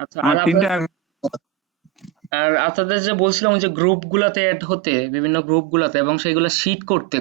আচ্ছা, আমার তিনটা আর আপনাদের যে বলছিলাম যে গ্রুপ গুলাতে অ্যাড হতে, বিভিন্ন গ্রুপ গুলাতে, এবং সেইগুলা শিট করতে,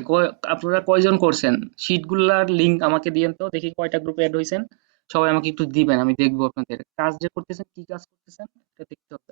আপনারা কয়জন করছেন? শিট গুলার লিংক আমাকে দিয়েন তো, দেখি কয়টা গ্রুপে অ্যাড হয়েছেন। সবাই আমাকে একটু দিবেন, আমি দেখবো আপনাদের কাজ যে করতেছেন, কি কাজ করতেছেন এটা দেখতে হবে।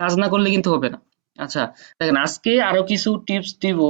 কাজ না করলে কিন্তু হবে না। আচ্ছা, দেখেন আজকে আরো কিছু টিপস দিব,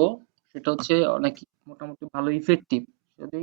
সেটা হচ্ছে অনেক মোটামুটি ভালো ইফেক্টিভ। যদি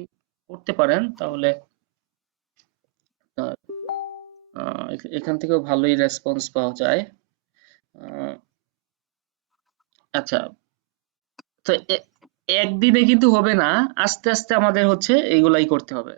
করতে পারেন তাহলে আহ, এখান থেকেও ভালোই রেসপন্স পাওয়া যায়। আহ, আচ্ছা, তো একদিনে কিন্তু হবে না, আস্তে আস্তে আমাদের হচ্ছে এইগুলাই করতে হবে।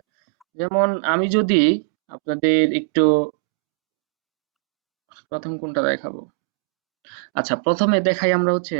যেমন আমি যদি আপনাদের একটু প্রথম কোনটা দেখাবো, আচ্ছা প্রথমে দেখাই আমরা হচ্ছে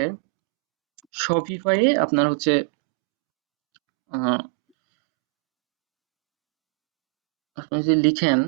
শপিফাই আপনার হচ্ছে আহ, আপনি যদি লিখেন,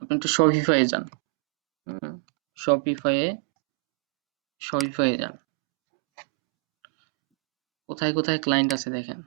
আপনি একটু শপিফাই যান। হুম, শপিফাইয়ে শপিফাইয়ে যান, কোথায় কোথায় ক্লায়েন্ট আছে দেখেন।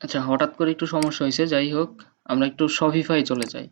আচ্ছা, হঠাৎ করে একটু সমস্যা হয়েছে, যাই হোক আমরা একটু শপিফাই চলে যাই।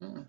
হুম,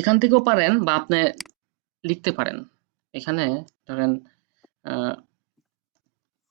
এখান থেকেও পারেন, বা আপনি লিখতে পারেন এখানে, ধরেন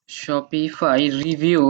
Shopify review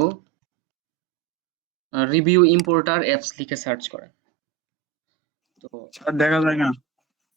review importer apps লিখে সার্চ করেন, তো স্যার দেখা যায় না।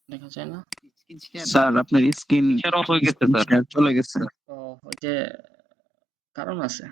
দেখা যায় না। স্যার আপনার স্ক্রিন শেয়ার অফ হয়ে গেছে স্যার। শেয়ার চলে গেছে। তো ওই যে কারণ আছে।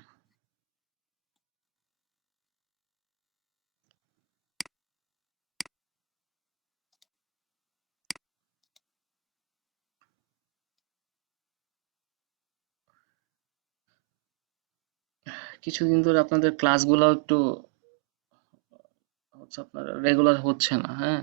কিছুদিন ধরে আপনাদের ক্লাসগুলো একটু হচ্ছে আপনার রেগুলার হচ্ছে না, হ্যাঁ।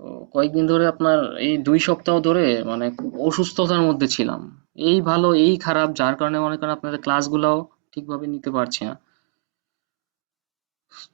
তো কয়েকদিন ধরে আপনার এই 2 সপ্তাহ ধরে মানে খুব অসুস্থতার মধ্যে ছিলাম। এই ভালো এই খারাপ, যার কারণে মনে করেন আপনাদের ক্লাসগুলাও ঠিকভাবে নিতে পারছি না।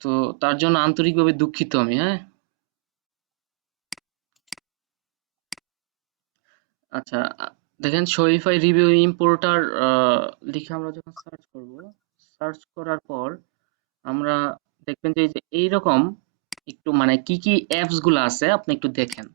তো তার জন্য আন্তরিকভাবে দুঃখিত আমি, হ্যাঁ। আচ্ছা, দেখেন শপিফাই রিভিউ ইম্পোর্টার লিখে আমরা যখন সার্চ করব, সার্চ করার পর আমরা দেখবেন যে এই যে এইরকম একটু মানে কি কি অ্যাপস গুলো আছে আপনি একটু দেখেন।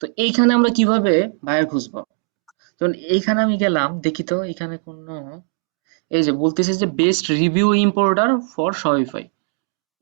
তো এইখানে আমরা কিভাবে বায়ার খুঁজবো? যখন এইখানে আমি গেলাম, দেখি তো এখানে কোনো, এই যে বলতেছে যে best review importer for Shopify,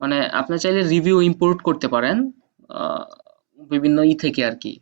মানে আপনি চাইলে রিভিউ ইম্পোর্ট করতে পারেন আহ, বিভিন্ন থেকে আর কি,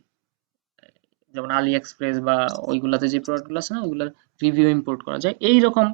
যেমন আলি এক্সপ্রেস বা ওইগুলাতে যে প্রোডাক্ট গুলো আছে না, ওইগুলার রিভিউ ইম্পোর্ট করা যায় এইরকম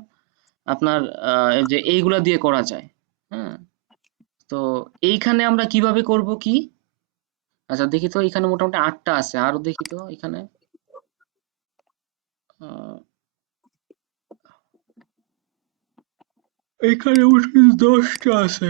আপনার এই যে এইগুলা দিয়ে করা যায়। হ্যাঁ, তো এইখানে আমরা কিভাবে করব কি? আচ্ছা দেখি তো, এখানে মোটামুটি 8টা আছে, আরো দেখি তো এখানে। আহ, এখানে মোটামুটি 10টা আছে।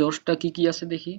10টা কি কি আছে দেখি।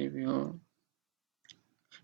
রিভিউ,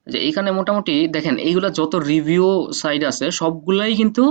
যে এখানে মোটামুটি দেখেন এইগুলা যত রিভিউ সাইট আছে সবগুলাই কিন্তু,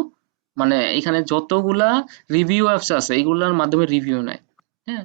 মানে এখানে যতগুলা রিভিউ অ্যাপস আছে এইগুলার মাধ্যমে রিভিউ নেয়। হ্যাঁ,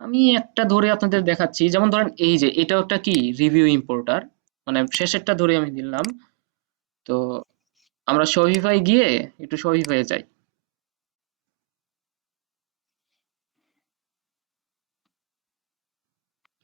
আমি একটা ধরে আপনাদের দেখাচ্ছি, যেমন ধরেন এই যে এটাও একটা কি রিভিউ ইম্পোর্টার, মানে শেষেরটা ধরে আমি দিলাম। তো আমরা শপিফাই গিয়ে একটু শপিফাই যাই।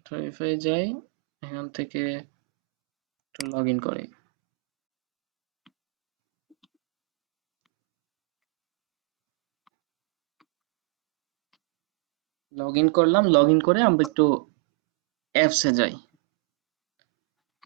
শপিফাই যাই, এখান থেকে একটু লগ ইন করি। লগ ইন করলাম, লগ ইন করে আমরা একটু অ্যাপসে যাই।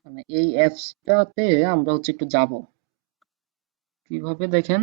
মানে এই অ্যাপসটাতে আমরা হচ্ছে একটু যাব কিভাবে দেখেন।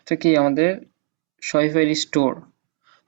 এটা কি আমাদের শপিফাই স্টোর।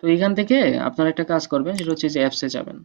তো এখান থেকে আপনারা একটা কাজ করবেন, সেটা হচ্ছে যে অ্যাপসে যাবেন।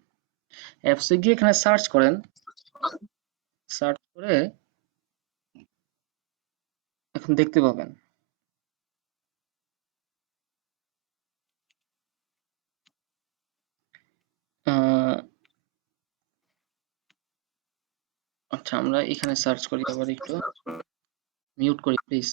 অ্যাপসে গিয়ে এখানে সার্চ করেন, সার্চ করে এখন দেখতে পাবেন। আহ, আচ্ছা আমরা এখানে সার্চ করি, আবার একটু মিউট করি প্লিজ।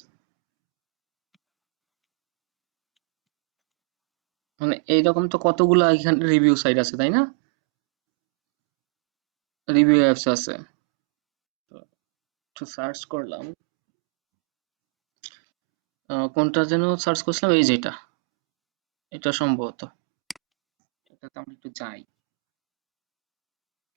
মানে এইরকম তো কতগুলা এখানে রিভিউ সাইট আছে তাই না, রিভিউ অ্যাপস আছে। তো একটু সার্চ করলাম, কোনটা যেন সার্চ করছিলাম, এই যেটা, এটা সম্ভবত। এটাতে আমরা একটু যাই,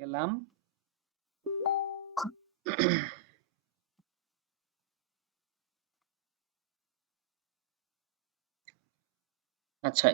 গেলাম। আচ্ছা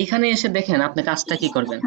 এইখানে এসে দেখেন আপনি কাজটা কি করবেন,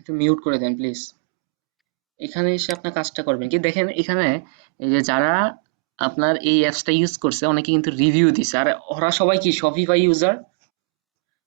একটু মিউট করে দেন প্লিজ। এখানে এসে আপনার কাজটা করবেন কি দেখেন, এখানে এই যে যারা আপনার এই অ্যাপসটা ইউজ করছে অনেকে কিন্তু রিভিউ দিছে, আর ওরা সবাই কি শপিফাই ইউজার।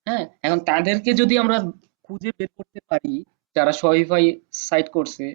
হ্যাঁ, এখন তাদেরকে যদি আমরা খুঁজে বের করতে পারি, যারা শপিফাই সাইট করছে,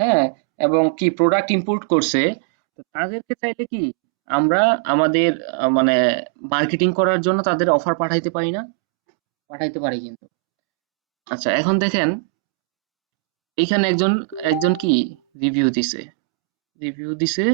হ্যাঁ, এবং কি প্রোডাক্ট ইম্পোর্ট করছে, তো তাদেরকে চাইলে কি আমরা আমাদের মানে মার্কেটিং করার জন্য তাদের অফার পাঠাইতে পারি না, পাঠাইতে পারি কিন্তু। আচ্ছা এখন দেখেন এইখানে একজন একজন কি রিভিউ দিছে, রিভিউ দিছে,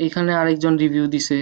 এখানে আরেকজন রিভিউ দিছে।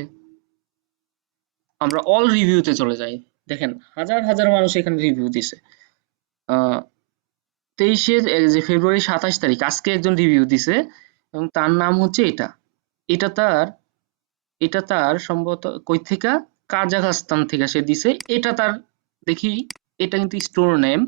আমরা অল রিভিউতে চলে যাই, দেখেন হাজার হাজার মানুষ এখানে রিভিউ দিছে। আহ 23 যে ফেব্রুয়ারি 27 তারিখ আজকে একজন রিভিউ দিছে, এবং তার নাম হচ্ছে এটা। এটা তার এটা তার সম্ভবত কই থেকে, কাজাখস্তান থেকে সে দিছে। এটা তার, দেখি, এটা কিন্তু স্টোর নেম।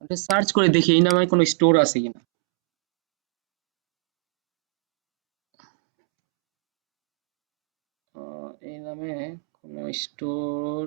আমি সার্চ করে দেখি এই নামে কোনো স্টোর আছে কিনা। এই নামে কোনো স্টোর,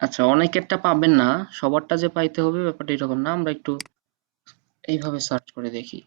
আচ্ছা অনেকেরটা পাবেন না, সবারটা যে পাইতে হবে ব্যাপারটা এরকম না। আমরা একটু এইভাবে সার্চ করে দেখি।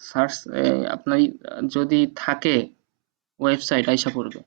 সার্চ আপনার যদি থাকে ওয়েবসাইট আইসা পড়বে।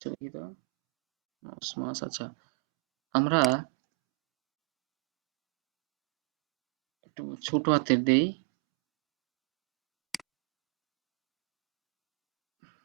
চলো কি তো মাস, আচ্ছা আমরা একটু ছোট হাতের দেই।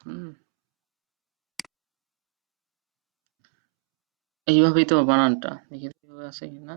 হুম, এইভাবেই তো বানানটা দেখি তো এইভাবে আছে কিনা।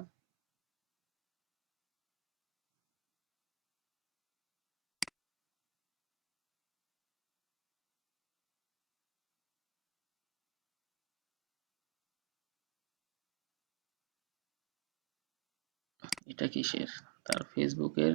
এটা কিসের, তার ফেসবুকের,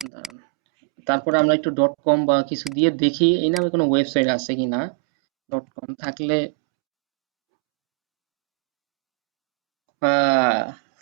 দাঁড়ান। তারপরে আমরা একটু ডট কম বা কিছু দিয়ে দেখি এই নামে কোনো ওয়েবসাইট আছে কিনা। ডট কম থাকলে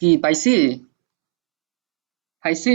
কি পাইছি, পাইছি,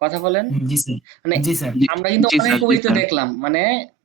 কথা বলেন। জি স্যার। মানে জি স্যার। জি আমরা কিন্তু জি অনেক স্যার, জি ওয়ে তো স্যার। দেখলাম, মানে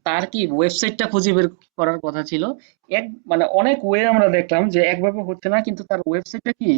তার কি ওয়েবসাইটটা খুঁজে বের করার কথা ছিল। এক মানে অনেক ওয়ে আমরা দেখলাম যে একভাবে হচ্ছে না, কিন্তু তার ওয়েবসাইটটা কি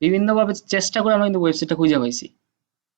বিভিন্ন ভাবে চেষ্টা করে আমরা কিন্তু ওয়েবসাইটটা খুঁজে পাইছি।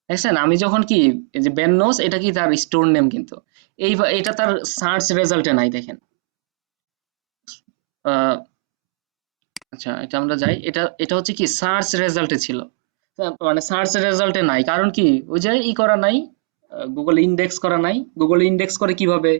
দেখছেন আমি যখন কি, এই যে বেননোস, এটা কি তার স্টোর নেম কিন্তু, এটা তার সার্চ রেজাল্টে নাই দেখেন। আহ, আচ্ছা এটা আমরা যাই, এটা এটা হচ্ছে কি সার্চ রেজাল্টে ছিল। মানে সার্চ রেজাল্টে নাই কারণ কি, ওই যে ই করা নাই, গুগল ইন্ডেক্স করা নাই। গুগল ইন্ডেক্স করে কিভাবে,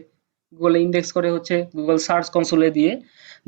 গুগল ইন্ডেক্স করে হচ্ছে গুগল সার্চ কনসোলে দিয়ে,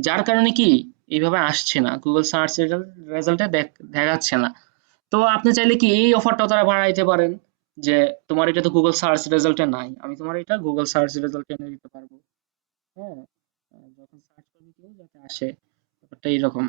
যার কারণে কি এইভাবে আসছে না, গুগল সার্চ রেজাল্টে দেখাচ্ছে না। তো আপনি চাইলে কি এই অফারটাও তারা বাড়াইতে পারেন, যে তোমার এটা তো গুগল সার্চ রেজাল্টে নাই, আমি তোমার এটা গুগল সার্চ রেজাল্টে এনে দিতে পারবো। হ্যাঁ, যখন সার্চ করবে কেউ যাতে আসে, ব্যাপারটা এইরকম।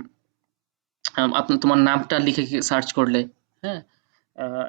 আপনি তোমার নামটা লিখে সার্চ করলে, হ্যাঁ,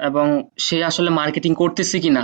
এবং সে আসলে মার্কেটিং করতেছে কিনা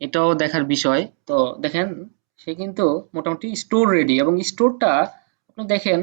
এটাও দেখার বিষয়। তো দেখেন সে কিন্তু মোটামুটি স্টোর রেডি, এবং স্টোরটা আপনি দেখেন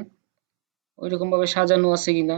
ওইরকম ভাবে সাজানো আছে কিনা।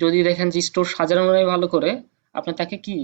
যদি দেখেন যে স্টোর সাজানো নাই ভালো করে, আপনি তাকে কি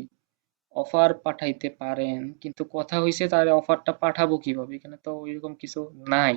অফার পাঠাইতে পারেন। কিন্তু কথা হইছে তার অফারটা পাঠাবো কিভাবে? এখানে তো ওইরকম কিছু নাই।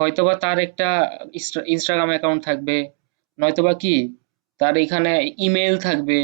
হয়তোবা তার একটা ইনস্টাগ্রাম অ্যাকাউন্ট থাকবে, নয়তোবা কি তার এখানে ইমেল থাকবে।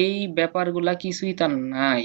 এই ব্যাপারগুলা কিছুই তার নাই।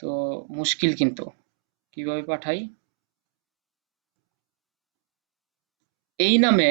তো মুশকিল কিন্তু। কিভাবে পাঠাই? এই নামে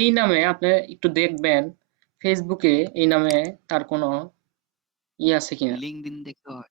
এই নামে আপনি একটু দেখবেন ফেসবুকে এই নামে তার কোনো আছে কিনা। লিঙ্কডইন দেখতে হয়,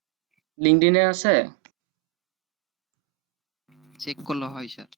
লিঙ্কডইনে আছে? চেক করলে হয় স্যার।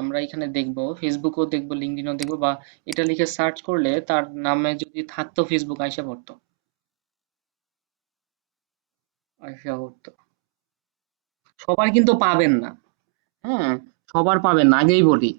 আমরা এখানে দেখবো, ফেসবুকও দেখবো, লিঙ্কডইনও দেখবো, বা এটা লিখে সার্চ করলে তার নামে যদি থাকতো ফেসবুক আইসা পড়তো। আইসা পড়তো। সবার কিন্তু পাবেন না। হ্যাঁ, সবার পাবেন না, আগেই বলি।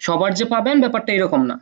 সবার যে পাবেন ব্যাপারটা এরকম না।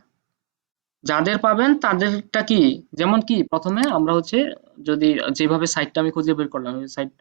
যাদের পাবেন তাদেরটা কি, যেমন কি প্রথমে আমরা হচ্ছে যদি যেভাবে সাইটটা আমি খুঁজে বের করলাম, ওই সাইট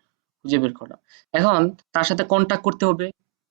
খুঁজে বের করলাম। এখন তার সাথে কন্ট্যাক্ট করতে হবে,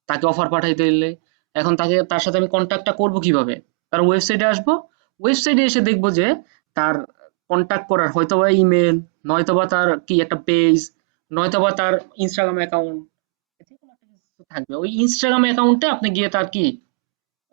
তাকে অফার পাঠাইতে দিলে। এখন তার সাথে আমি কন্ট্যাক্টটা করব কিভাবে? তার ওয়েবসাইটে আসবো, ওয়েবসাইটে এসে দেখবো যে তার কন্ট্যাক্ট করার হয়তোবা ইমেল, নয়তোবা তার কি একটা পেজ, নয়তোবা তার ইনস্টাগ্রাম অ্যাকাউন্ট, যেকোনো একটা কিছু থাকবে। ওই ইনস্টাগ্রাম অ্যাকাউন্টে আপনি গিয়ে তার কি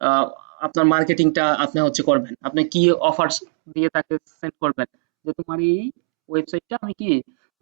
আহ, আপনার মার্কেটিংটা আপনি হচ্ছে করবেন, আপনি কি অফার্স দিয়ে তাকে সেন্ড করবেন যে তোমার এই ওয়েবসাইটটা আমি কি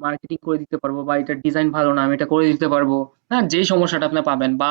মার্কেটিং করে দিতে পারবো, বা এটার ডিজাইন ভালো না আমি এটা করে দিতে পারবো। হ্যাঁ, যেই সমস্যাটা আপনি পাবেন, বা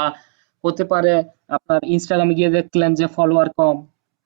হতে পারে আপনার ইনস্টাগ্রামে গিয়ে দেখলেন যে ফলোয়ার কম,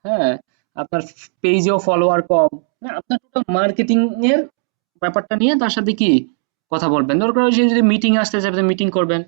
হ্যাঁ, আপনার পেজেও ফলোয়ার কম, হ্যাঁ, আপনার টোটাল মার্কেটিং এর ব্যাপারটা নিয়ে তার সাথে কি কথা বলবেন। দরকার হয় সে যদি মিটিং আসতে চায় মিটিং করবেন।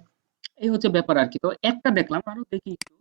এই হচ্ছে ব্যাপার আর কি। তো একটা দেখলাম, আরো দেখি একটু।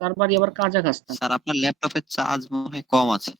তার বাড়ি আবার কাজাখাস্তান। স্যার আপনার ল্যাপটপের চার্জ মনে হয় কম আছে।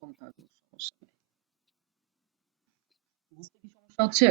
কম থাকুক, সমস্যা নেই। বুঝতে কি সমস্যা হচ্ছে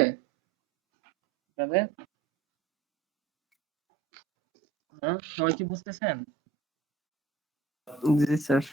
আপনাদের? হ্যাঁ, সবাই কি বুঝতেছেন? জি স্যার।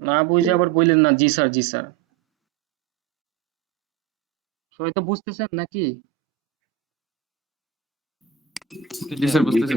না বুঝে আবার বললেন না জি স্যার জি স্যার। সবাই তো বুঝতেছেন নাকি? জি স্যার বুঝতেছি।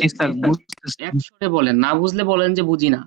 জি স্যার বুঝতেছি। একসরে বলেন, না বুঝলে বলেন যে বুঝি না।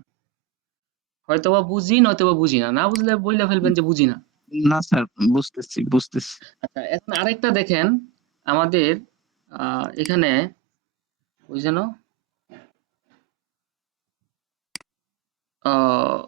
হয়তোবা বুঝি নয়তোবা বুঝি না, না বুঝলে বইলা ফেলবেন যে বুঝি না। না স্যার, বুঝতেছি বুঝতেছি। আচ্ছা, এখন আরেকটা দেখেন আমাদের এখানে ওই যেন আহ,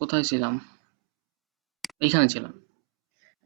কোথায় ছিলাম, এইখানে ছিলাম।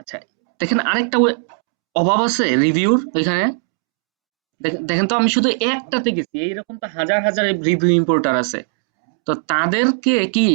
আচ্ছা, দেখেন আরেকটা অভাব আছে রিভিউর এখানে। দেখেন তো, আমি শুধু একটাতে গেছি, এইরকম তো হাজার হাজার রিভিউ ইম্পোর্টার আছে। তো তাদেরকে কি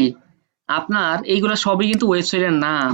আপনার এইগুলা সবই কিন্তু ওয়েবসাইটের নাম।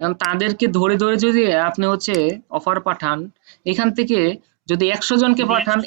এখন তাদেরকে ধরে ধরে যদি আপনি হচ্ছে অফার পাঠান, এখান থেকে যদি 100 জনকে পাঠান,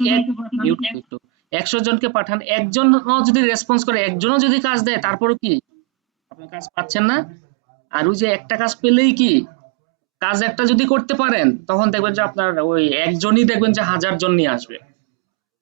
মিউট একটু, 100 জনকে পাঠান, একজনও যদি রেসপন্স করে, একজনও যদি কাজ দেয়, তারপরও কি আপনি কাজ পাচ্ছেন না? আর ওই যে একটা কাজ পেলেই কি, কাজ একটা যদি করতে পারেন তখন দেখবেন যে আপনার ওই একজনই দেখবেন যে 1000 জন নিয়ে আসবে।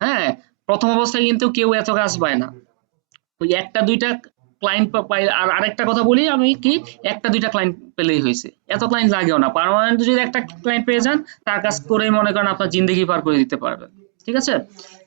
হ্যাঁ, প্রথম অবস্থায় কিন্তু কেউ এত কাজ পায় না। ওই একটা দুইটা ক্লায়েন্ট পাই। আর আরেকটা কথা বলি আমি কি, একটা দুইটা ক্লায়েন্ট পেলেই হয়েছে, এত ক্লায়েন্ট লাগেও না। পার্মানেন্ট যদি একটা ক্লায়েন্ট পেয়ে যান, তার কাজ করেই মনে করেন আপনার জিন্দগি পার করে দিতে পারবেন। ঠিক আছে?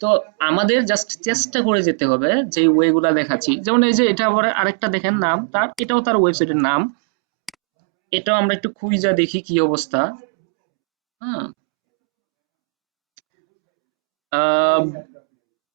তো আমাদের জাস্ট চেষ্টা করে যেতে হবে যে ওয়ে গুলা দেখাচ্ছি, যেমন এই যে এটা আবার আরেকটা দেখেন নাম তার, এটাও তার ওয়েবসাইটের নাম। এটাও আমরা একটু খুঁজা দেখি কি অবস্থা। হ্যাঁ, আহ,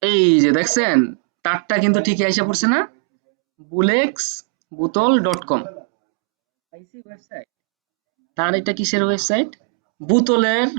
এই যে দেখছেন, তারটা কিন্তু ঠিকই আইসা পড়ছে না? বুলেক্স বোতল ডট কম পাইছি ওয়েবসাইট। তার এটা কিসের ওয়েবসাইট?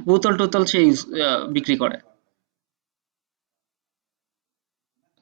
বোতল টোতল সেই বিক্রি করে।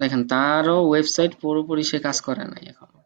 দেখেন তারও ওয়েবসাইট পুরোপুরি সে কাজ করে নাই এখনো।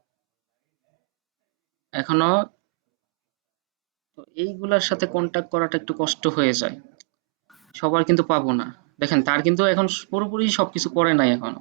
এখনো তো এইগুলার সাথে কন্ট্যাক্ট করাটা একটু কষ্ট হয়ে যায়। সবার কিন্তু পাবো না। দেখেন তার কিন্তু এখন পুরোপুরি সবকিছু করে নাই এখনো।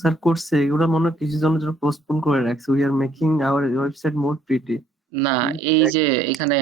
স্যার করছে এগুলো মনে হয় কিছু জনের জন্য পোস্টপোন করে রাখছে। We are making hour website more pretty. না, এই যে এখানে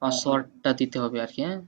পাসওয়ার্ডটা দিতে হবে আর কি। হ্যাঁ,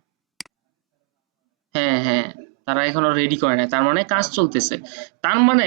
হ্যাঁ, হ্যাঁ, তারা এখনো রেডি করে নাই, তার মানে কাজ চলতেছে। তার মানে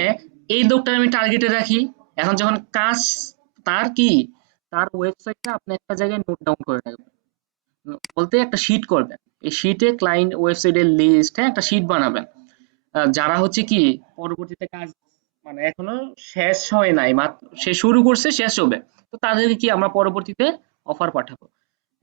এই লোকটা আমি টার্গেটে রাখি। এখন যখন কাজ, তার কি, তার ওয়েবসাইটটা আপনি একটা জায়গায় নোট ডাউন করে রাখবেন। বলতে একটা শিট করবেন, এই শিটে ক্লায়েন্ট ওয়েবসাইটের লিস্ট, হ্যাঁ, একটা শিট বানাবেন। যারা হচ্ছে কি পরবর্তীতে কাজ মানে এখনো শেষ হয় নাই, মাত্র সে শুরু করছে শেষ হবে, তো তাদেরকে কি আমরা পরবর্তীতে অফার পাঠাবো।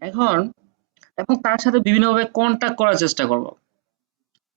এখন এবং তার সাথে বিভিন্নভাবে কন্টাক্ট করার চেষ্টা করব।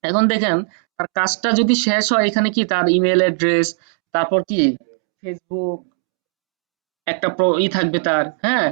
এখন দেখেন তার কাজটা যদি শেষ হয়, এখানে কি তার ইমেল অ্যাড্রেস, তারপর কি ফেসবুক একটা থাকবে তার, হ্যাঁ,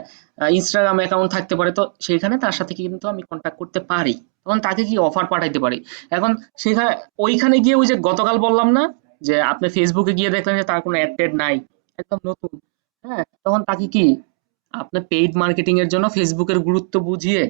ইনস্টাগ্রাম অ্যাকাউন্ট থাকতে পারে, তো সেইখানে তার সাথে কিন্তু আমি কন্ট্যাক্ট করতে পারি, তখন তাকে কি অফার পাঠাইতে পারি। এখন সেখানে ওইখানে গিয়ে ওই যে গতকাল বললাম না যে আপনি ফেসবুকে গিয়ে দেখলেন যে তার কোনো অ্যাড টেড নাই, একদম নতুন, হ্যাঁ, তখন তাকে কি আপনি পেইড মার্কেটিং এর জন্য ফেসবুকের গুরুত্ব বুঝিয়ে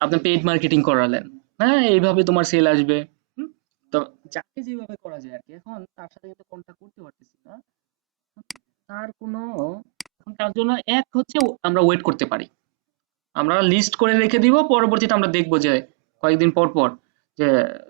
আপনি পেইড মার্কেটিং করালেন, হ্যাঁ, এইভাবে তোমার সেল আসবে। হুম? তো যাকে যেভাবে করা যায় আর কি, এখন তার সাথে কিন্তু কন্ট্যাক্ট করতে পারতেছি না, তার কোনো, তার জন্য এক হচ্ছে আমরা ওয়েট করতে পারি, আমরা লিস্ট করে রেখে দিব, পরবর্তীতে আমরা দেখবো যে কয়েকদিন পর পর, যে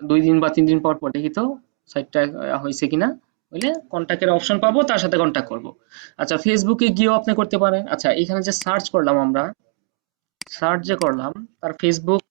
2 দিন বা 3 দিন পর পর দেখি তো সাইটটা হয়েছে কিনা, হইলে কন্ট্যাক্টের অপশন পাবো, তার সাথে কন্ট্যাক্ট করব। আচ্ছা, ফেসবুকে গিয়েও আপনি করতে পারেন। আচ্ছা, এখানে যে সার্চ করলাম আমরা, সার্চ যে করলাম, তার ফেসবুকের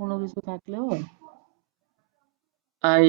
কোনো কিছু থাকলেও এই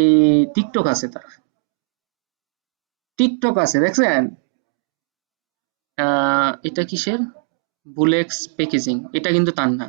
টিকটক আছে, তার টিকটক আছে দেখছেন, এটা কিসের, বুলেক্স প্যাকেজিং, এটা কিন্তু তার না,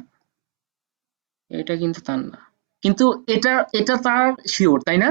এটা কিন্তু তার না, কিন্তু এটা এটা তার শিওর, তাই না?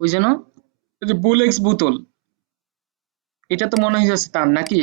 ওই যেন ওই যে বুলেক্স বোতল, এটা তো মনে হইতেছে তার নাকি,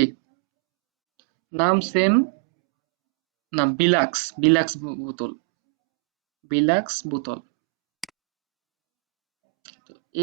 নাম সেম, না বিলাক্স, বোতল, বিলাক্স বোতল।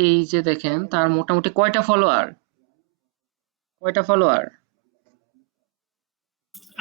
এই যে দেখেন তার মোটামুটি কয়টা ফলোয়ার, 8টা ফলোয়ার।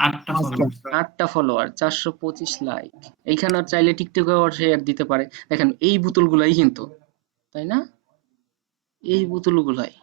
8টা ফলোয়ার, 425 লাইক। এইখানে আর চাইলে টিকটকে শেয়ার দিতে পারে। দেখেন এই বোতলগুলাই কিন্তু, তাই না, এই বোতলগুলাই,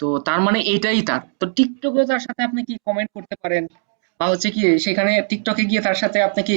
তো তার মানে এটাই তার, তো টিকটকে তার সাথে আপনি কি কমেন্ট করতে পারেন, বা হচ্ছে কি সেখানে টিকটকে গিয়ে তার সাথে আপনি কি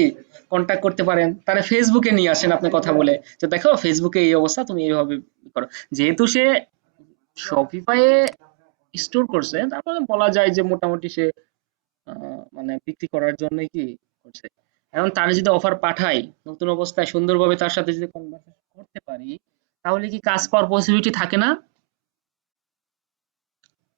কন্ট্যাক্ট করতে পারেন, তাহলে ফেসবুকে নিয়ে আসেন আপনি কথা বলে, যে দেখো ফেসবুকে এই অবস্থা, তুমি এইভাবে করো, যেহেতু সে শপিফাইয়ে স্টোর করছে, তারপরে বলা যায় যে মোটামুটি সে মানে বিক্রি করার জন্যই কি করছে। এখন তার যদি অফার পাঠাই নতুন অবস্থায় সুন্দরভাবে, তার সাথে যদি কনভারসেশন করতে পারি, তাহলে কি কাজ পাওয়ার পসিবিলিটি থাকে না,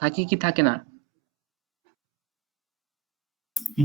থাকে কি থাকে না?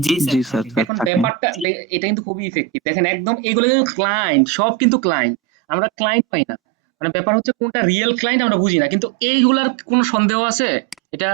জি স্যার, জি স্যার, থাকে। এখন থাকে। ব্যাপারটা এটা কিন্তু খুবই ইফেক্টিভ, দেখেন একদম এগুলো কিন্তু ক্লায়েন্ট, সব কিন্তু ক্লায়েন্ট, আমরা ক্লায়েন্ট পাই না, মানে ব্যাপার হচ্ছে কোনটা রিয়েল ক্লায়েন্ট আমরা বুঝি না, কিন্তু এইগুলার কোনো সন্দেহ আছে? এটা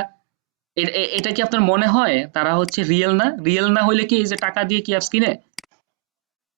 এটা কি আপনার মনে হয় তারা হচ্ছে রিয়েল না? রিয়েল না হইলে কি এই যে টাকা দিয়ে কি অ্যাপস কিনে,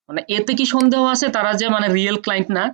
মানে এতে কি সন্দেহ আছে তারা যে মানে রিয়েল ক্লায়েন্ট না?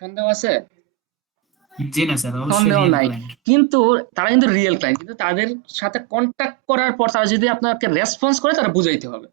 সন্দেহ আছে? জি না স্যার, অবশ্যই সন্দেহ রিয়েল নাই, ক্লায়েন্ট। কিন্তু তারা কিন্তু রিয়েল ক্লায়েন্ট, কিন্তু তাদের সাথে কন্ট্যাক্ট করার পর তারা যদি আপনাকে রেসপন্স করে, তারা বুঝাইতে হবে,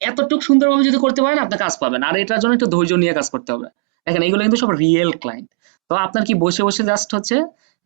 এতটুকু সুন্দরভাবে যদি করতে পারেন আপনি কাজ পাবেন, আর এটার জন্য একটু ধৈর্য নিয়ে কাজ করতে হবে। দেখেন এগুলো কিন্তু সব রিয়েল ক্লায়েন্ট, তো আপনার কি বসে বসে জাস্ট হচ্ছে,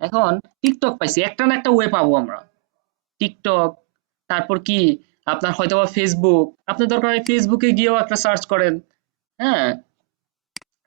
এখন টিকটক পাইছি, একটা না একটা ওয়ে পাবো আমরা, টিকটক, তারপর কি আপনার হয়তো বা ফেসবুক, আপনার দরকার হয় ফেসবুকে গিয়েও একটা সার্চ করেন, হ্যাঁ,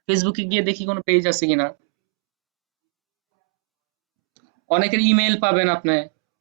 ফেসবুকে গিয়ে দেখি কোনো পেজ আছে কিনা, অনেকের ইমেল পাবেন আপনি,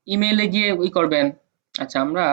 ইমেইলে গিয়ে ওই করবেন। আচ্ছা, আমরা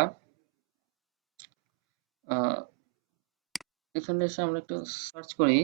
এখানে এসে আমরা একটু সার্চ করি,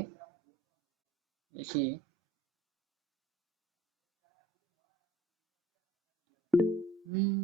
দেখি, হুম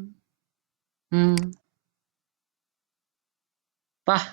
হুম, বাহ,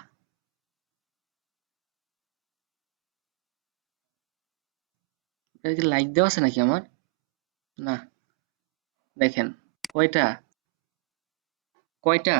এটা কি লাইক দেওয়া আছে নাকি আমার, না, দেখেন কয়টা, কয়টা,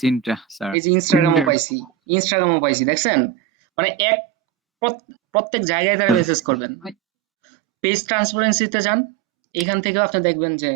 3টা স্যার। এই যে ইনস্টাগ্রামও পাইছি দেখছেন, মানে এক প্রত্যেক জায়গায় তারা মেসেজ করবেন, পেজ ট্রান্সপারেন্সিতে যান, এখান থেকেও আপনি দেখবেন যে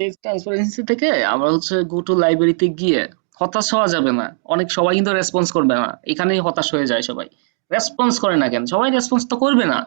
পেজ ট্রান্সপারেন্সি থেকে আমরা হচ্ছে গো টু লাইব্রেরিতে গিয়ে হতাশ হওয়া যাবে না, অনেক সবাই কিন্তু রেসপন্স করবে না, এখানেই হতাশ হয়ে যায় সবাই, রেসপন্স করে না কেন, সবাই রেসপন্স তো করবে না,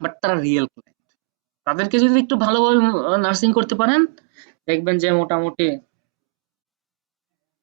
বাট তারা রিয়েল ক্লায়েন্ট, তাদেরকে যদি একটু ভালোভাবে নার্সিং করতে পারেন, দেখবেন যে মোটামুটি,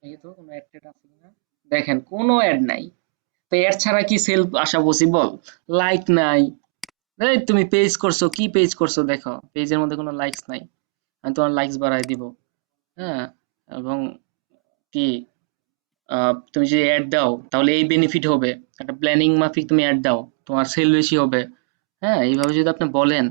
এই তো কোনো অ্যাড আছে কিনা, দেখেন কোনো অ্যাড নাই, তো এর ছাড়া কি সেল আসা পসিবল? লাইক নাই, এই তুমি পেজ করছো, কি পেজ করছো দেখো, পেজের মধ্যে কোনো লাইকস নাই, আমি তোমার লাইকস বাড়াই দিব। হ্যাঁ, এবং কি তুমি যদি অ্যাড দাও তাহলে এই বেনিফিট হবে, একটা প্ল্যানিং মাফিক তুমি অ্যাড দাও, তোমার সেল বেশি হবে। হ্যাঁ, এইভাবে যদি আপনি বলেন,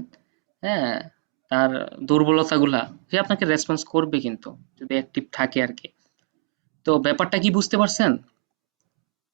হ্যাঁ, তার দুর্বলতাগুলা, সে আপনাকে রেসপন্স করবে কিন্তু, যদি অ্যাক্টিভ থাকে আর কি। তো ব্যাপারটা কি বুঝতে পারছেন?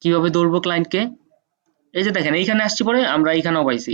কিভাবে ধরবো ক্লায়েন্টকে? এই যে দেখেন এইখানে আসছি, পরে আমরা এইখানেও পাইছি,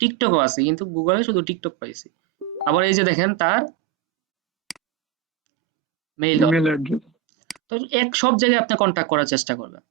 টিকটকও আছে, কিন্তু গুগলে শুধু টিকটক পাইছি। আবার এই যে দেখেন তার মেইল, ইমেল অ্যাড্রেস। তো এক সব জায়গায় আপনি কন্টাক্ট করার চেষ্টা করবেন।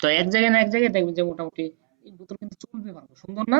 তো এক জায়গায় না এক জায়গায় দেখবেন যে মোটামুটি এই বোতল কিন্তু চলবে ভালো, সুন্দর না?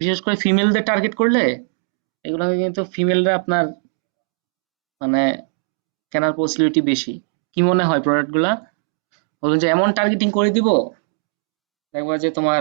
বিশেষ করে ফিমেলদের টার্গেট করলে এগুলো কিন্তু ফিমেলরা আপনার মানে কেনার পসিবিলিটি বেশি। কি মনে হয় প্রোডাক্টগুলা? বলুন যে এমন টার্গেটিং করে দিব, দেখবা যে তোমার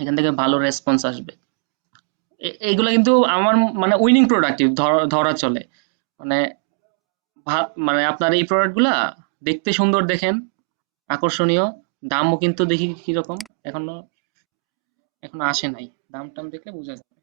এখান থেকে ভালো রেসপন্স আসবে। এইগুলা কিন্তু আমার মানে উইনিং প্রোডাক্টিভ ধরা চলে। মানে মানে আপনার এই প্রোডাক্টগুলা দেখতে সুন্দর দেখেন, আকর্ষণীয়, দামও কিন্তু দেখি কিরকম, এখনো এখনো আসে নাই, দাম টাম দেখলে বোঝা যাবে।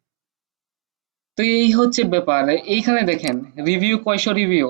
তো এই হচ্ছে ব্যাপার। এইখানে দেখেন রিভিউ, কয়শো রিভিউ,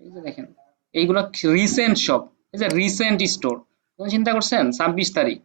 এই যে দেখেন এইগুলা রিসেন্ট সব, এই যে রিসেন্ট স্টোর, চিন্তা করছেন 26 তারিখ,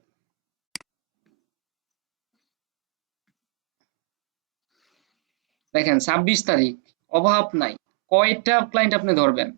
দেখেন 26 তারিখ, অভাব নাই। কয়টা ক্লায়েন্ট আপনি ধরবেন,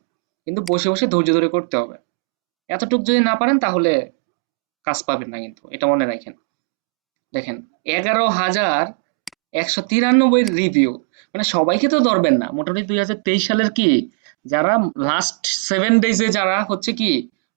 কিন্তু বসে বসে ধৈর্য ধরে করতে হবে। এতটুক যদি না পারেন তাহলে কাজ পাবেন না, কিন্তু এটা মনে রাখেন। দেখেন 11,193 রিভিউ, মানে সবাইকে তো ধরবেন না, মোটামুটি 2023 সালের কি যারা লাস্ট 7 ডেজে যারা হচ্ছে কি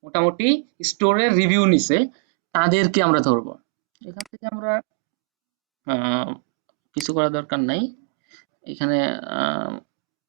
মোটামুটি স্টোরের রিভিউ নিছে, তাদেরকে আমরা ধরবো। এখান থেকে আমরা কিছু করার দরকার নাই। এখানে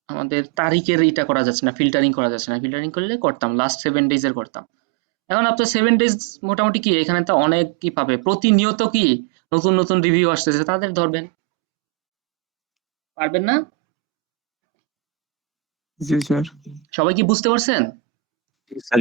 আমাদের তারিখের এটা করা যাচ্ছে না, ফিল্টারিং করা যাচ্ছে না, ফিল্টারিং করলে করতাম লাস্ট 7 ডেজের করতাম। এখন আপনার 7 ডেজ মোটামুটি কি এখানে তো অনেক কি পাবে, প্রতিনিয়ত কি নতুন নতুন রিভিউ আসতেছে, তাদের ধরবেন, পারবেন না? জি স্যার। সবাই কি বুঝতে পারছেন? জি স্যার।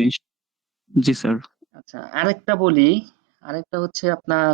জি স্যার। আচ্ছা, আরেকটা বলি, আরেকটা হচ্ছে আপনার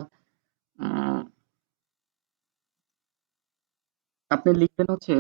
আপনি লিখবেন হচ্ছে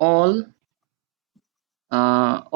all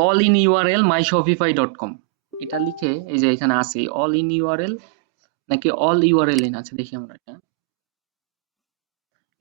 all in URL myshopify.com, এটা লিখে এই যে এখানে আছে অল ইন ইউআরএল নাকি অল ইউআরএল ইন আছে, দেখি আমরা এটা,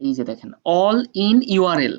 এই যে দেখেন all in URL,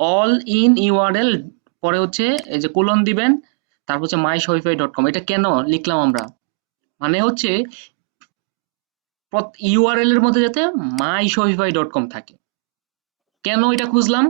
all in URL, পরে হচ্ছে এই যে কোলন দিবেন, তারপর হচ্ছে myshopify.com। এটা কেন লিখলাম আমরা, মানে হচ্ছে ইউআরএল এর মধ্যে যাতে myshopify.com থাকে। কেন এটা খুঁজলাম?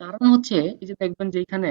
কারণ হচ্ছে এই যে দেখবেন যে এখানে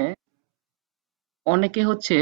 অনেকে হচ্ছে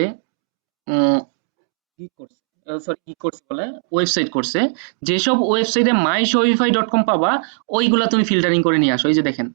কি করছে, সরি কি করছে বলে ওয়েবসাইট করছে, যেসব ওয়েবসাইটে myshopify.com পাবা ওইগুলা তুমি ফিল্টারিং করে নিয়ে আসো। এই যে দেখেন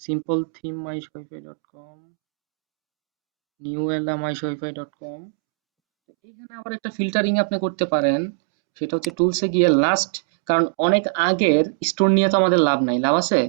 সিম্পল থিম myshopify.com, নিউ এলা myshopify.com, এখানে আবার একটা ফিল্টারিং আপনি করতে পারেন, সেটা হচ্ছে টুলসে গিয়ে লাস্ট, কারণ অনেক আগের স্টোর নিয়ে তো আমাদের লাভ নাই, লাভ আছে?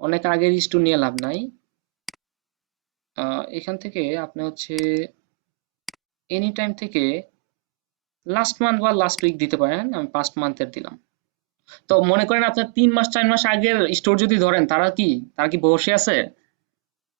অনেক আগের স্টোর নিয়ে লাভ নাই। এখান থেকে আপনি হচ্ছে এনি টাইম থেকে লাস্ট মান্থ বা লাস্ট উইক দিতে পারেন, আমি পাস্ট মান্থের দিলাম। তো মনে করেন আপনার 3 মাস 4 মাস আগের স্টোর যদি ধরেন, তারা কি বসে আছে?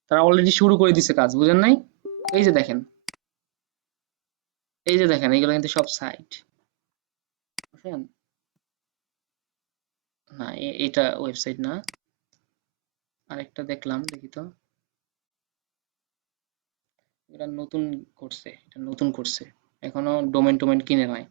তারা অলরেডি শুরু করে দিছে কাজ, বুঝেন নাই? এই যে দেখেন, এই যে দেখেন এইগুলো কিন্তু সব সাইট, বুঝছেন? না এটা ওয়েবসাইট না, আরেকটা দেখলাম, দেখি তো, এটা নতুন করছে, এটা নতুন করছে, এখনো ডোমেন টোমেন কিনে নাই।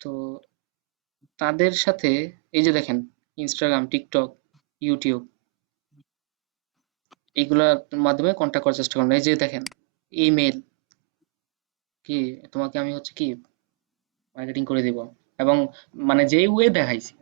তো তাদের সাথে এই যে দেখেন ইনস্টাগ্রাম, টিকটক, ইউটিউব, এইগুলার মাধ্যমে কন্ট্যাক্ট করার চেষ্টা করুন। এই যে দেখেন ইমেল, কি তোমাকে আমি হচ্ছে কি মার্কেটিং করে দিব, এবং মানে যেই ওয়ে দেখাইছি,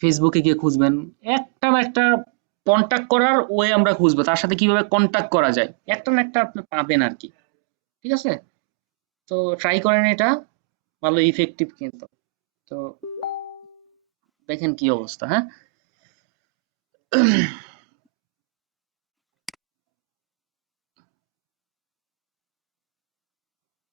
ফেসবুকে গিয়ে খুঁজবেন, একটা না একটা কন্ট্যাক্ট করার ওয়ে আমরা খুঁজবো, তার সাথে কিভাবে কন্ট্যাক্ট করা যায়, একটা না একটা আপনি পাবেন আর কি। ঠিক আছে? তো ট্রাই করেন এটা, ভালো ইফেক্টিভ কিন্তু। তো দেখেন কি অবস্থা, হ্যাঁ?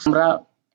আমরা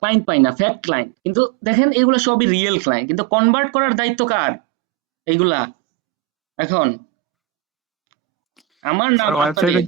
ক্লায়েন্ট পাই না, ফেক ক্লায়েন্ট। কিন্তু দেখেন এগুলো সবই রিয়েল ক্লায়েন্ট, কিন্তু কনভার্ট করার দায়িত্ব কার এইগুলা? এখন আমার না স্যার আপনাদের, ওয়েবসাইটে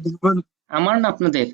আমার না আপনাদের,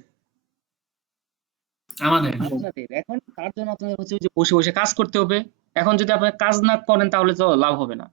আমাদের আপনাদের। এখন তার জন্য আপনাদের হচ্ছে ওই যে বসে বসে কাজ করতে হবে। এখন যদি আপনার কাজ না করেন তাহলে তো লাভ হবে না।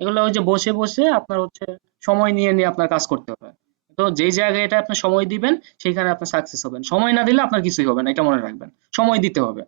এগুলো ওই যে বসে বসে আপনার হচ্ছে সময় নিয়ে নিয়ে আপনার কাজ করতে হবে। তো যেই জায়গায় এটা আপনি সময় দিবেন সেখানে আপনি সাকসেস হবেন। সময় না দিলে আপনার কিছুই হবে না, এটা মনে রাখবেন। সময় দিতে হবে।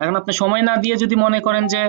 এখন আপনি সময় না দিয়ে যদি মনে করেন যে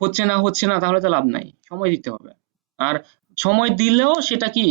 হচ্ছে না তাহলে তো লাভ নাই। সময় দিতে হবে। আর সময় দিলেও সেটা কি,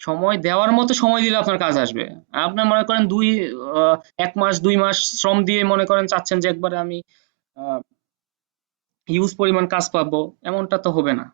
সময় দেওয়ার মতো সময় দিলে আপনার কাজ আসবে। আপনার মনে করেন ১ মাস ২ মাস শ্রম দিয়ে মনে করেন চাচ্ছেন যে একবারে আমি হিউজ পরিমাণ কাজ পাবো, এমনটা তো হবে না।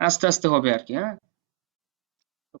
আস্তে আস্তে হবে আর কি। হ্যাঁ, তো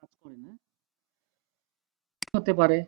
কাজ করেন, হ্যাঁ? হতে পারে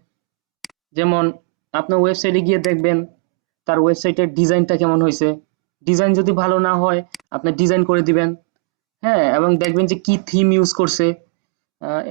যেমন আপনার ওয়েবসাইটে গিয়ে দেখবেন তার ওয়েবসাইটের ডিজাইনটা কেমন হয়েছে। ডিজাইন যদি ভালো না হয় আপনি ডিজাইন করে দিবেন। হ্যাঁ, এবং দেখবেন যে কি থিম ইউজ করছে।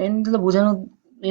এমনিতে তো বোঝানো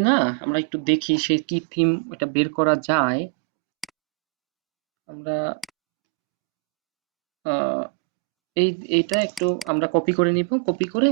না, আমরা একটু দেখি সে কি থিম এটা বের করা যায়। আমরা আহ, এইটা একটু আমরা কপি করে নিব, কপি করে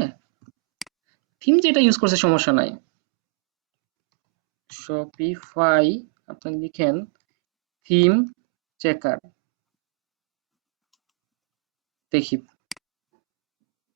থিম যেটা ইউজ করছে সমস্যা নাই। শপিফাই আপনি লিখেন থিম চেকার, দেখি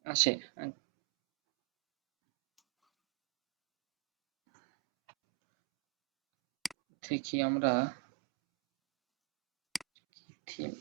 আসে। দেখি আমরা থিম,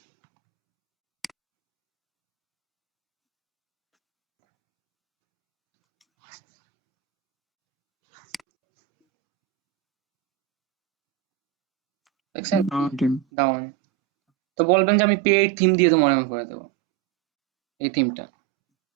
দেখছেন টিম ডাউন। তো বলবেন যে আমি পেইড থিম দিয়ে তো মনে করে দেবো এই থিমটা।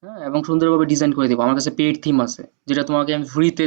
হ্যাঁ, এবং সুন্দরভাবে ডিজাইন করে দেবো। আমার কাছে পেইড থিম আছে যেটা তোমাকে আমি ফ্রিতে,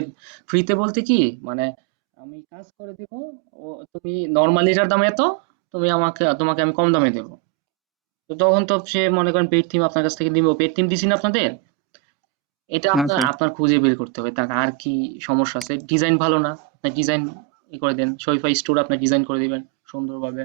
ফ্রিতে বলতে কি মানে আমি কাজ করে দিব। ও তুমি নর্মালি এটার দাম এত, তুমি তোমাকে আমি কম দামে দেবো। তো তখন তো সে মনে করেন পেইড থিম আপনার কাছ থেকে নিব। পেইড থিম দিছি না আপনাদের, এটা হ্যাঁ আপনার স্যার আপনার খুঁজে বের করতে হবে তাকে আর কি সমস্যা আছে। ডিজাইন ভালো না, আপনি ডিজাইন করে দেন। শপিফাই স্টোর আপনি ডিজাইন করে দিবেন সুন্দরভাবে।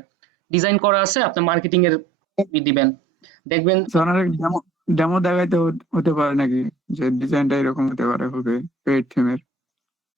ডিজাইন করা আছে, আপনি মার্কেটিং এর দিবেন। দেখবেন স্যার অনেক ডেমো ডেমো দেখাইতে হতে পারে নাকি, যে ডিজাইনটা এরকম হতে পারে হবে পেইড থিমের?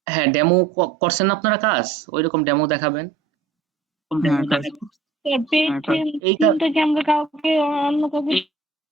হ্যাঁ, ডেমো করছেন না আপনারা কাজ, ওইরকম ডেমো দেখাবেন। হ্যাঁ কাজ পেইড হ্যাঁ কাজ এই থিম থেকে আমরা কাউকে অন্য কাউকে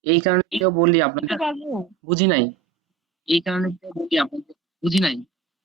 এই কারণে কেউ বললি আপনাদের দিতে পারবো। বুঝি নাই। এই কারণে কেউ বললি আপনাদের বুঝি নাই।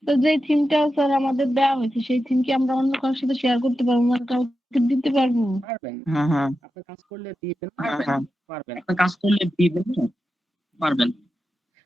তো যে থিমটা স্যার আমাদের দেওয়া হয়েছে সেই থিম কি আমরা অন্য কারোর সাথে শেয়ার করতে পারবো না, কাউকে দিতে পারবো? পারবেন, হ্যাঁ হ্যাঁ আপনি কাজ করলে দিবেন, হ্যাঁ হ্যাঁ পারবেন। আপনি কাজ করলে দিবেন, পারবেন।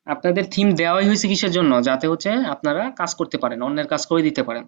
আপনাদের থিম দেওয়াই হয়েছে কিসের জন্য? যাতে হচ্ছে আপনারা কাজ করতে পারেন, অন্যের কাজ করে দিতে পারেন।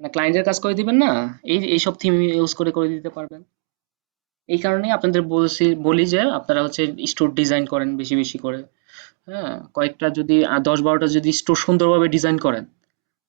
মানে ক্লায়েন্টের কাজ করে দিবেন না, এইসব থিম ইউজ করে দিতে পারবেন। এই কারণেই আপনাদের বলি যে আপনারা হচ্ছে স্টোর ডিজাইন করেন বেশি বেশি করে। হ্যাঁ, কয়েকটা যদি ১০-১২টা যদি স্টোর সুন্দরভাবে ডিজাইন করেন,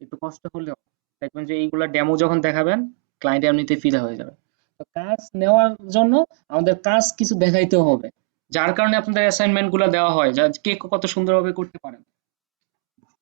একটু কষ্ট হলেও দেখবেন যে এইগুলা ডেমো যখন দেখাবেন ক্লায়েন্ট এমনিতে ফিদা হয়ে যাবে। তো কাজ নেওয়ার জন্য আমাদের কাজ কিছু দেখাইতে হবে, যার কারণে আপনাদের অ্যাসাইনমেন্ট গুলো দেওয়া হয় যা কে কত সুন্দরভাবে করতে পারেন।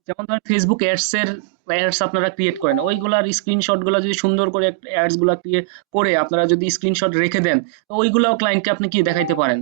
যেমন ধরেন ফেসবুক অ্যাডস আপনারা ক্রিয়েট করেন, ওইগুলার স্ক্রিনশট গুলো যদি সুন্দর করে অ্যাডস গুলা ক্রিয়েট করে আপনারা যদি স্ক্রিনশট রেখে দেন, তো ওইগুলাও ক্লায়েন্টকে আপনি কি দেখাইতে পারেন।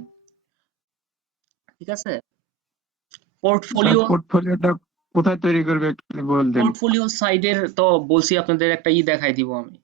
ঠিক আছে? স্যার পোর্টফোলিও, পোর্টফোলিওটা কোথায় তৈরি করবে একটু যদি বলতেন? পোর্টফোলিও সাইডের তো বলছি আপনাদের একটা দেখাই দিব আমি।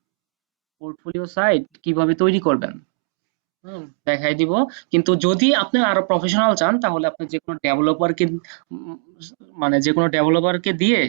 পোর্টফোলিও সাইট কিভাবে তৈরি করবেন দেখাই দিব। কিন্তু যদি আপনি আরো প্রফেশনাল চান তাহলে আপনি যেকোনো ডেভেলপারকে মানে যেকোনো ডেভেলপারকে দিয়ে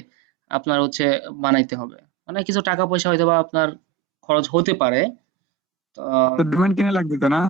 আপনার হচ্ছে বানাইতে হবে। মানে কিছু টাকা পয়সা হয়তো বা আপনার খরচ হতে পারে। তো তো ডোমেন কিনে লাগবে তো না?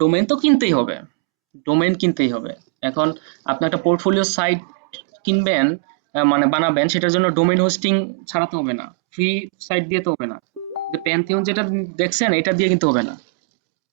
ডোমেন তো কিনতেই হবে, ডোমেন কিনতেই হবে। এখন আপনি একটা পোর্টফোলিও সাইট কিনবেন, মানে বানাবেন, সেটার জন্য ডোমেন হোস্টিং ছাড়াতে হবে না, ফ্রি সাইট দিয়ে তো হবে না। যে প্যান্থিয়ন যেটা দেখছেন এটা দিয়ে কিন্তু হবে না।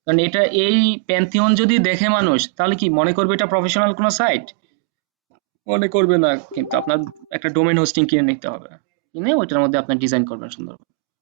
কারণ এটা এই প্যান্থিয়ন যদি দেখে মানুষ তাহলে কি মনে করবে এটা প্রফেশনাল কোনো সাইট? মনে করবে না। কিন্তু আপনার একটা ডোমেন হোস্টিং কিনে নিতে হবে, কিনে ওইটার মধ্যে আপনার ডিজাইন করবেন সুন্দর।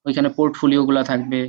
ওইখানে পোর্টফোলিও গুলা থাকবে,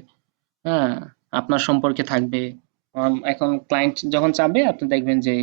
হ্যাঁ, আপনার সম্পর্কে থাকবে। এখন ক্লায়েন্ট যখন চাবে আপনি দেখবেন যে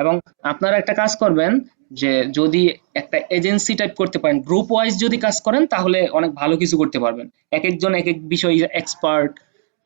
এবং আপনারা একটা কাজ করবেন যে যদি একটা এজেন্সি টাইপ করতে পারেন, গ্রুপ ওয়াইজ যদি কাজ করেন তাহলে অনেক ভালো কিছু করতে পারবেন। এক একজন এক এক বিষয়ে এক্সপার্ট।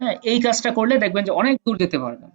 হ্যাঁ, এই কাজটা করলে দেখবেন যে অনেক দূর যেতে পারবেন।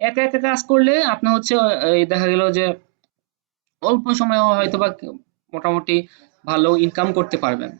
একা একা কাজ করলে আপনার হচ্ছে এই দেখা গেল যে অল্প সময়ে হয়তোবা মোটামুটি ভালো ইনকাম করতে পারবেন,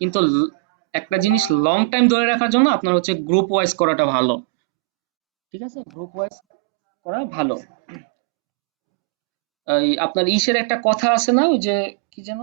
কিন্তু একটা জিনিস লং টাইম ধরে রাখার জন্য আপনার হচ্ছে গ্রুপ ওয়াইজ করাটা ভালো। ঠিক আছে, গ্রুপ ওয়াইজ করা ভালো। এই আপনার ইসের একটা কথা আছে না, ওই যে কি যেন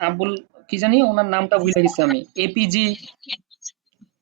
আবুল কি জানি ওনার নামটা ভুলে গেছি আমি, এপিজি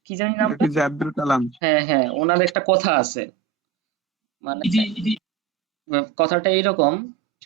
কি জানি নামটা। এপিজে আব্দুল কালাম। হ্যাঁ হ্যাঁ, ওনার একটা কথা আছে, মানে জি কথাটা এইরকম,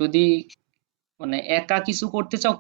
যদি মানে একা কিছু করতে চাও,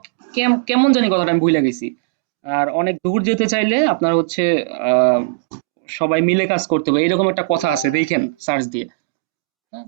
কেমন জানি কথাটা আমি ভুলে গেছি। আর অনেক দূর যেতে চাইলে আপনার হচ্ছে আহ, সবাই মিলে কাজ করতে হবে, এরকম একটা কথা আছে, দেখেন সার্চ দিয়ে। হ্যাঁ,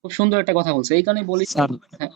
খুব সুন্দর একটা কথা বলছে, এই কারণেই বলি। স্যার হ্যাঁ,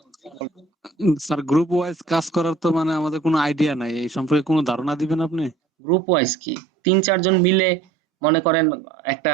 স্যার গ্রুপ ওয়াইজ কাজ করার তো মানে আমাদের কোনো আইডিয়া নাই, এই সম্পর্কে কোনো ধারণা দিবেন আপনি? গ্রুপ ওয়াইজ কি 3-4 জন মিলে মনে করেন একটা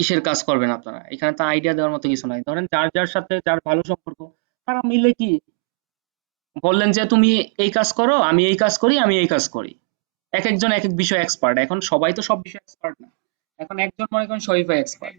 ইসের কাজ করবেন আপনারা, এখানে তো আইডিয়া দেওয়ার মতো কিছু নাই। ধরেন যার যার সাথে যার ভালো সম্পর্ক, তারা মিলে কি বললেন যে তুমি এই কাজ করো, আমি এই কাজ করি, আমি এই কাজ করি। এক একজন এক এক বিষয়ে এক্সপার্ট, এখন সবাই তো সব বিষয়ে এক্সপার্ট না। এখন একজন মনে করেন শরীফে এক্সপার্ট,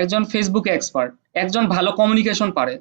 একজন ফেসবুকে এক্সপার্ট, একজন ভালো কমিউনিকেশন পারে।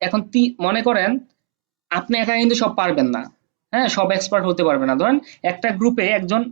এখন মনে করেন আপনি একা কিন্তু সব পারবেন না, হ্যাঁ, সব এক্সপার্ট হতে পারবে না। ধরেন একটা গ্রুপে একজন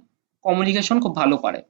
কমিউনিকেশন খুব ভালো পারে,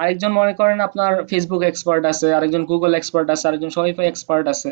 আরেকজন মনে করেন আপনার ফেসবুক এক্সপার্ট আছে, আরেকজন গুগল এক্সপার্ট আছে, আরেকজন শরীফে এক্সপার্ট আছে।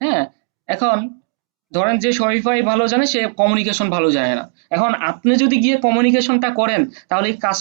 হ্যাঁ, এখন ধরেন যে শরীফাই ভালো জানে, সে কমিউনিকেশন ভালো জানে না। এখন আপনি যদি গিয়ে কমিউনিকেশনটা করেন, তাহলে এই কাজ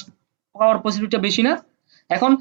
পাওয়ার পসিবিলিটি বেশি না? এখন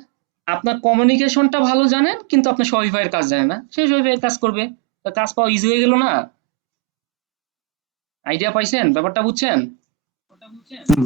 আপনার কমিউনিকেশনটা ভালো জানেন, কিন্তু আপনি শরীফাইয়ের কাজ জানেন না, সে শরীফাইয়ের কাজ করবে, তো কাজ পাওয়া ইজি হয়ে গেল না? আইডিয়া পাইছেন, ব্যাপারটা বুঝছেন?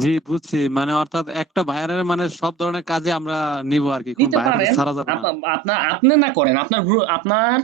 জি বুঝছি, মানে অর্থাৎ একটা ভাইয়ারের মানে সব ধরনের কাজে আমরা নিব আর কি, কোন নিতে ভাইয়ার পারেন। ছাড়া যাবে না। আপনার আপনি না করেন, আপনার গ্রুপ আপনার,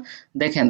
দেখেন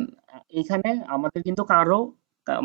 এখানে আমাদের কিন্তু কারো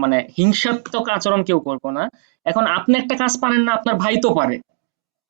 মানে হিংসাত্মক আচরণ কেউ করবো না। এখন আপনি একটা কাজ পারেন না, আপনার ভাই তো পারে।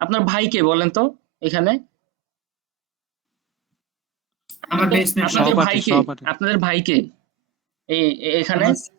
আপনার ভাইকে বলেন তো এখানে, আমার আপনাদের বেস্ট মেট আপনাদের সহপাঠী ভাইকে, সহপাঠী। আপনাদের ভাইকে এই এখানে, আমার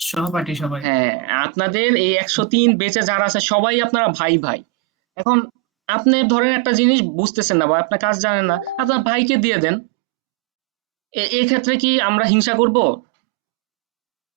সহপাঠী সবাই। হ্যাঁ, আপনাদের এই 103 বেঁচে যারা আছে সবাই আপনারা ভাই ভাই। এখন আপনি ধরেন একটা জিনিস বুঝতেছেন না বা আপনার কাজ জানেন না, আপনার ভাইকে দিয়ে দেন। এই ক্ষেত্রে কি আমরা হিংসা করব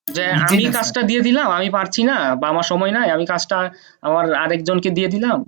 যে জি আমি না স্যার। কাজটা দিয়ে দিলাম, আমি পারছি না বা আমার সময় নাই, আমি কাজটা আমার আরেকজনকে দিয়ে দিলাম?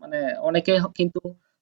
মানে অনেকে কিন্তু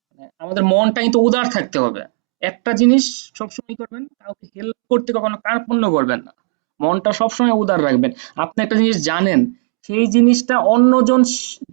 মানে আমাদের মনটা কিন্তু উদার থাকতে হবে। একটা জিনিস সবসময় করবেন, কাউকে হেল্প করতে কখনো কার্পণ্য করবেন না, মনটা সবসময় উদার রাখবেন। আপনি একটা জিনিস জানেন, সেই জিনিসটা অন্যজন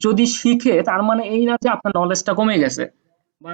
যদি শিখে, তার মানে এই না যে আপনার নলেজটা কমে গেছে বা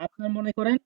আপনার মনে করেন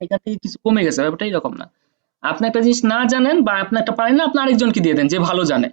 এখান থেকে কিছু কমে গেছে, ব্যাপারটা এরকম না। আপনি একটা জিনিস না জানেন বা আপনি একটা পারেন না, আপনি আরেকজনকে দিয়ে দেন যে ভালো জানে,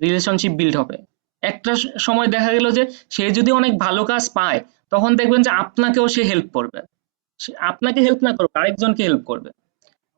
রিলেশনশিপ বিল্ড হবে। একটা সময় দেখা গেল যে সে যদি অনেক ভালো কাজ পায়, তখন দেখবেন যে আপনাকেও সে হেল্প করবে। সে আপনাকে হেল্প না করবে, আরেকজনকে হেল্প করবে।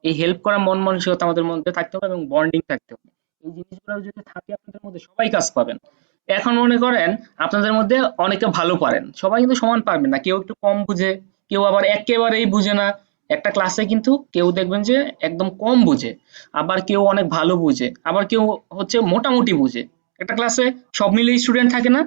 এই হেল্প করা মন মানসিকতা আমাদের মধ্যে থাকতে হবে এবং বন্ডিং থাকতে হবে। এই জিনিসগুলো যদি থাকে আপনাদের মধ্যে, সবাই কাজ পাবেন। এখন মনে করেন আপনাদের মধ্যে অনেকে ভালো পারেন, সবাই কিন্তু সমান পারবেন না, কেউ একটু কম বুঝে, কেউ আবার একেবারেই বুঝে না। একটা ক্লাসে কিন্তু কেউ দেখবেন যে একদম কম বুঝে, আবার কেউ অনেক ভালো বুঝে, আবার কেউ হচ্ছে মোটামুটি বুঝে। একটা ক্লাসে সব মিলিয়ে স্টুডেন্ট থাকে না,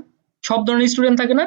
সব ধরনের স্টুডেন্ট থাকে না।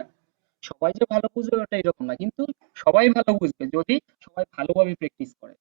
সবাই যে ভালো বুঝবে ওটা এরকম না, কিন্তু সবাই ভালো বুঝবে যদি সবাই ভালোভাবে প্র্যাকটিস করে।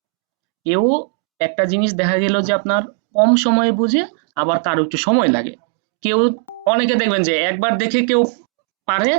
কেউ একটা জিনিস দেখা গেল যে আপনার কম সময়ে বুঝে, আবার কারো একটু সময় লাগে। কেউ অনেকে দেখবেন যে একবার দেখে কেউ পারে,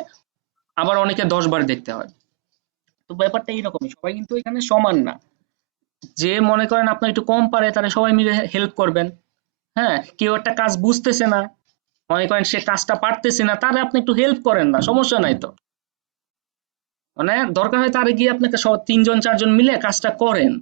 আবার অনেকে 10 বার দেখতে হয়। তো ব্যাপারটা এইরকমই, সবাই কিন্তু এখানে সমান না। যে মনে করেন আপনার একটু কম পারে, তারা সবাই মিলে হেল্প করবেন। হ্যাঁ, কেউ একটা কাজ বুঝতেছে না, মনে করেন সে কাজটা পারতেছে না, তাহলে আপনি একটু হেল্প করেন না, সমস্যা নাই তো। মানে দরকার হয় তারে গিয়ে আপনাকে 3-4 জন মিলে কাজটা করেন,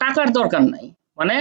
টাকার দরকার নাই। মানে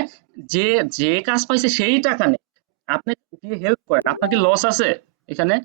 যে যে কাজ পাইছে সেই টাকা নেই, আপনি গিয়ে হেল্প করেন, আপনার কি লস আছে এখানে?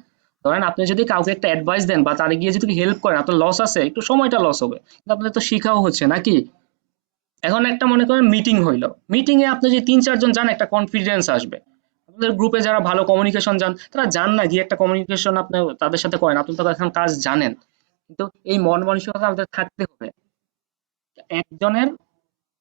ধরেন আপনি যদি কাউকে একটা অ্যাডভাইস দেন বা তারে গিয়ে যদি হেল্প করেন, আপনার লস আছে, একটু সময়টা লস হবে, কিন্তু আপনাদের তো শিখাও হচ্ছে নাকি। এখন একটা মনে করেন মিটিং হইলো, মিটিং এ আপনি যে 3-4 জন যান, একটা কনফিডেন্স আসবে। আপনাদের গ্রুপে যারা ভালো কমিউনিকেশন যান, তারা যান না, গিয়ে একটা কমিউনিকেশন আপনি তাদের সাথে করেন, আপনি তো এখন কাজ জানেন। কিন্তু এই মন মানসিকতা আমাদের থাকতে হবে, একজনের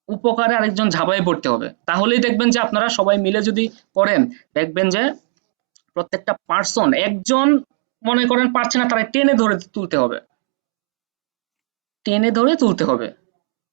উপকারে আরেকজন ঝাঁপায় পড়তে হবে, তাহলেই দেখবেন যে আপনারা সবাই মিলে যদি করেন, দেখবেন যে প্রত্যেকটা পার্সন, একজন মনে করেন পারছে না, তারা টেনে ধরে তুলতে হবে। টেনে ধরে তুলতে হবে।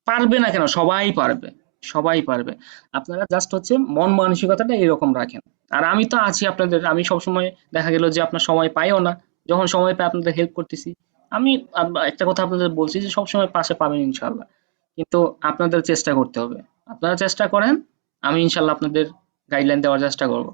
পারবে না কেন? সবাই পারবে, সবাই পারবে। আপনারা জাস্ট হচ্ছে মন মানসিকতাটা এরকম রাখেন। আর আমি তো আছি আপনাদের, আমি সবসময় দেখা গেল যে আপনার সময় পাইও না, যখন সময় পাই আপনাদের হেল্প করতেছি। আমি একটা কথা আপনাদের বলছি যে সবসময় পাশে পাবেন ইনশাল্লাহ, কিন্তু আপনাদের চেষ্টা করতে হবে। আপনারা চেষ্টা করেন, আমি ইনশাল্লাহ আপনাদের গাইডলাইন দেওয়ার চেষ্টা করব।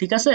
ঠিক আছে?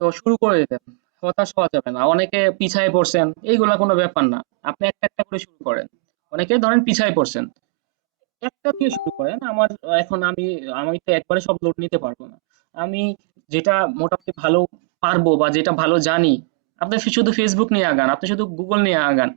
তো শুরু করে দেন, হতাশ হওয়া যাবে না। অনেকে পিছায় পড়ছেন, এইগুলা কোনো ব্যাপার না। আপনি একটা একটা করে শুরু করেন। অনেকে ধরেন পিছায় পড়ছেন, একটা দিয়ে শুরু করেন। এখন আমি তো একবারে সব লোড নিতে পারবো না। আমি যেটা মোটামুটি ভালো পারবো বা যেটা ভালো জানি, আপনি শুধু ফেসবুক নিয়ে আগান, আপনি শুধু গুগল নিয়ে আগান।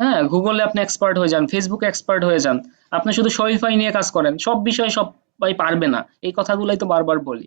হ্যাঁ, গুগলে আপনি এক্সপার্ট হয়ে যান, ফেসবুকে এক্সপার্ট হয়ে যান। আপনি শুধু শপিফাই নিয়ে কাজ করেন, সব বিষয়ে সবাই পারবে না, এই কথাগুলাই তো বারবার বলি।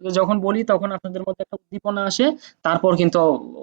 তো যখন বলি তখন আপনাদের মধ্যে একটা উদ্দীপনা আসে, তারপর কিন্তু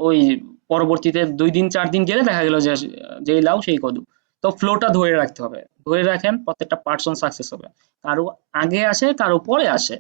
ওই পরবর্তীতে 2 দিন 4 দিন গেলে দেখা গেল যে যেই লাউ সেই কদু। তো ফ্লোটা ধরে রাখতে হবে, ধরে রাখেন, প্রত্যেকটা পার্সন সাকসেস হবে। কারো আগে আসে, কারো পরে আসে,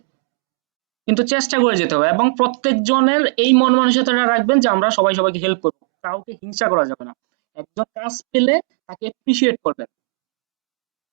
কিন্তু চেষ্টা করে যেতে হবে। এবং প্রত্যেকজনের এই মন মানসিকতাটা রাখবেন যে আমরা সবাই সবাইকে হেল্প করবো, কাউকে হিংসা করা যাবে না। একজন কাজ পেলে তাকে এপ্রিসিয়েট করবেন,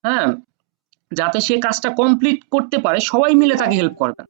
হ্যাঁ, যাতে সে কাজটা কমপ্লিট করতে পারে, সবাই মিলে তাকে হেল্প করবেন।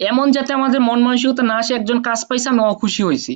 এমন যাতে আমাদের মন মানসিকতা না আসে একজন কাজ পাইছে আমি অখুশি হয়েছি,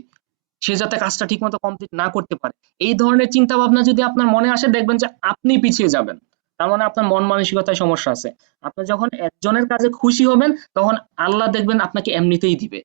সে যাতে কাজটা ঠিক মতো কমপ্লিট না করতে পারে। এই ধরনের চিন্তা ভাবনা যদি আপনার মনে আসে, দেখবেন যে আপনি পিছিয়ে যাবেন, তার মানে আপনার মন মানসিকতায় সমস্যা আছে। আপনি যখন একজনের কাজে খুশি হবেন, তখন আল্লাহ দেখবেন আপনাকে এমনিতেই দিবে।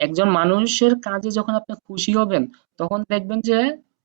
একজন মানুষের কাজে যখন আপনি খুশি হবেন, তখন দেখবেন যে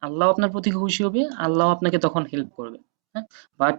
আল্লাহ আপনার প্রতি খুশি হবে, আল্লাহ আপনাকে তখন হেল্প করবে। হ্যাঁ, বাট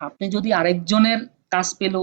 আপনি যদি আরেকজনের কাজ পেলো,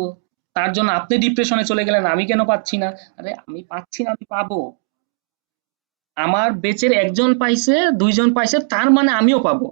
তার জন্য আপনি ডিপ্রেশনে চলে গেলেন, আমি কেন পাচ্ছি না? আরে আমি পাচ্ছি না, আমি পাবো। আমার বেচের একজন পাইছে, 2 জন পাইছে, তার মানে আমিও পাবো।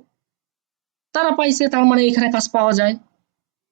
তারা পাইছে, তার মানে এখানে কাজ পাওয়া যায়।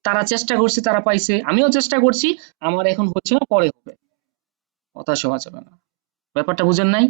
তারা চেষ্টা করছে, তারা পাইছে, আমিও চেষ্টা করছি, আমার এখন হচ্ছে না, পরে হবে। হতাশ হওয়া যাবে না। ব্যাপারটা বুঝেন নাই?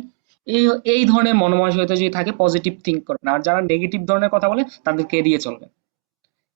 এই এই ধরনের মনোমানসিকতা যদি থাকে, পজিটিভ থিঙ্ক করবেন। আর যারা নেগেটিভ ধরনের কথা বলে তাদেরকে এড়িয়ে চলবেন।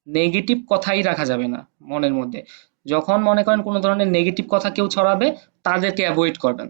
নেগেটিভ কথাই রাখা যাবে না মনের মধ্যে। যখন মনে করেন কোনো ধরনের নেগেটিভ কথা কেউ ছড়াবে, তাদেরকে অ্যাভয়েড করবেন।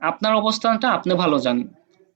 আপনার অবস্থানটা আপনি ভালো জানেন,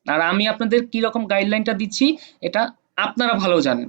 আর আমি আপনাদের কি রকম গাইডলাইনটা দিচ্ছি এটা আপনারা ভালো জানেন।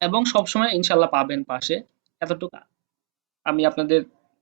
এবং সবসময় ইনশাল্লাহ পাবেন পাশে, এতটুকু আমি আপনাদের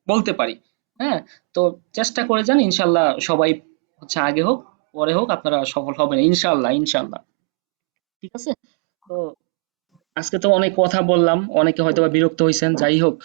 বলতে পারি। হ্যাঁ, তো চেষ্টা করে যান, ইনশাল্লাহ সবাই হচ্ছে আগে হোক পরে হোক আপনারা সফল হবেন ইনশাল্লাহ, ইনশাল্লাহ। ঠিক আছে? তো আজকে তো অনেক কথা বললাম, অনেকে হয়তো বা বিরক্ত হয়েছেন, যাই হোক,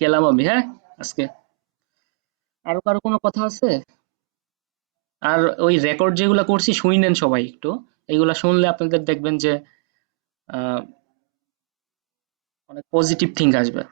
গেলাম আমি। হ্যাঁ, আজকে আরো কারো কোনো কথা আছে? আর ওই রেকর্ড যেগুলো করছি শুনেন সবাই একটু, এইগুলা শুনলে আপনাদের দেখবেন যে অনেক পজিটিভ থিঙ্ক আসবে।